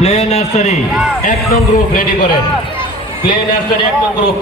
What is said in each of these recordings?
Play nursery 1 নং group ready করেন। Play nursery 1 নং গ্রুপ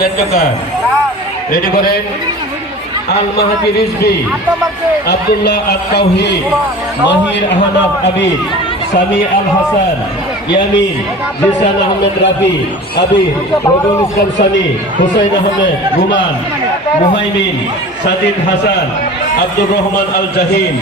রেডি করেন। আল মাহাতি রিজভী, আব্দুল্লাহ আত-তাওহীদ, মাহির আহনাফ আবিদ, সামি আল হাসান, ইয়ামিন, জিসান আহমেদ রাফি, আবিদ, রবিউল ইসলাম সানি, হুসাইন আহমেদ রুমান, মুহাইমিন, সাজিদ হাসান, আব্দুর রহমান আল জাহিন।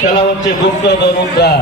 খেলা হচ্ছে গুপ্ত দরুদ্দার।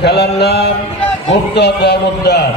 খেলার নাম গুপ্ত দরুদ্দার।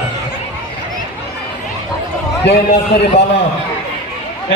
প্লে নার্সারি বালক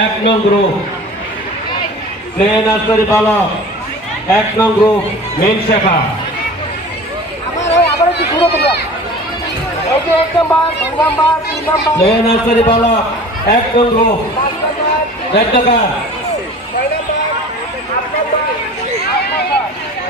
1 নং গ্রুপ। প্লে নার্সারি বালক 1 নং গ্রুপ মেন শাখা। প্লে নার্সারি বালক 1 নং গ্রুপ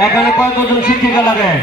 এখানে কতজন শিক্ষিকা লাগে?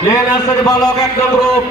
প্লে নার্সারি বালক 1 নং গ্রুপ।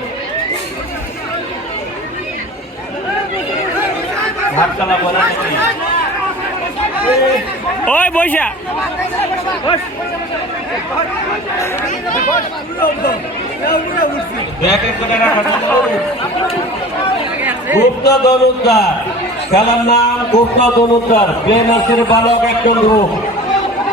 ওই বৈশা গুপ্ত দরুদ্দার। খেলার নাম গুপ্ত দরুদ্দার। প্লে নার্সারি বালক 1 নং গ্রুপ।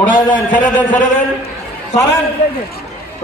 উড়ায় দেন, ছেড়ে দেন, ছেড়ে দেন, সরেন।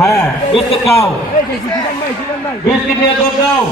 হ্যাঁ, বিস্কিট খাও, বিস্কিট নিয়ে দৌড় দাও।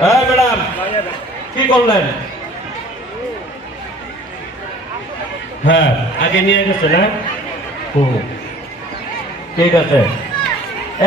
হ্যাঁ ম্যাডাম, কি করলেন? হ্যাঁ, আগে নিয়ে গেছে না? ঠিক আছে।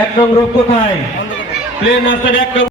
1 নং গ্রুপ কোথায়? প্লে নার্সারি 1 নং